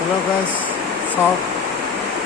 Hello guys, shop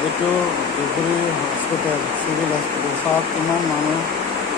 এইটো degree hospital civil hospital চাওক কিমান মানুহ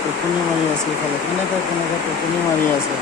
টোপনি মাৰি আছে ইফালে কেনেকৈ টোপনি মাৰি আছে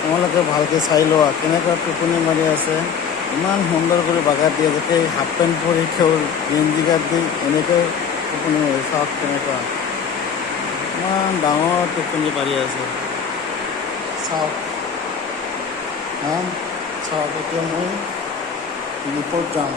তোমালোকে ভালকৈ চাই লোৱা কেনেকৈ টোপনি মাৰি আছে ইমান সুন্দৰ কৰি বাগাত দিয়ে যাতে হাফ পেণ্ট পৰি গেঞ্জি গাত দি এনেকৈ টোপনি মাৰি চাওক কেনেকুৱা ইমান ডাঙৰ টোপনি মাৰি আছে চাওক চাওক এতিয়া মই লিপত যাম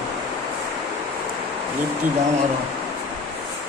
লিপ দি যাম আৰু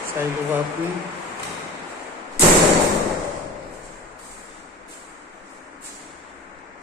চাই ল'ব আপুনি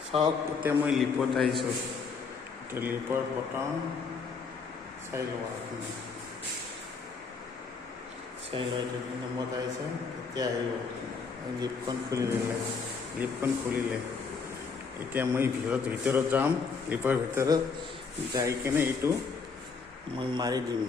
চাওক এতিয়া মই লিপত আহিছোঁ এতিয়া লিপৰ বটন চাই ল'ব আপুনি চাই লওঁ এতিয়া নম্বৰত আহিছে এতিয়া আহিব লিপখন খুলিলে এতিয়া মই ভিতৰত যাম লিপৰ ভিতৰত যাই কেনে এইটো মই মাৰি দিম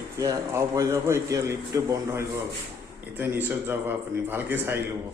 এতিয়া অফ হৈ যাব এতিয়া লিপটো বন্ধ হৈ গ'ল এতিয়া নিচত যাব আপুনি ভালকৈ চাই ল'ব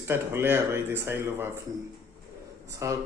ষ্টাৰ্ট হ'লে আৰু এই যে চাই ল'ব আপুনি চাওক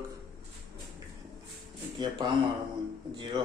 এতিয়া পাম আৰু মই 0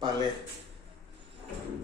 পালে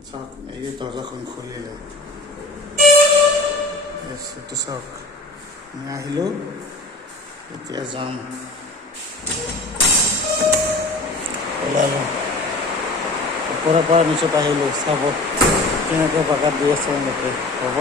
চাওক এই যে দৰ্জাখন খুলিলে এইটো চাওক মই আহিলোঁ এতিয়া যাম ওলালোঁ ওপৰৰ পৰা নিচত আহিলোঁ চাব কেনেকৈ বাগাত দি আছে এনেকৈ হ'ব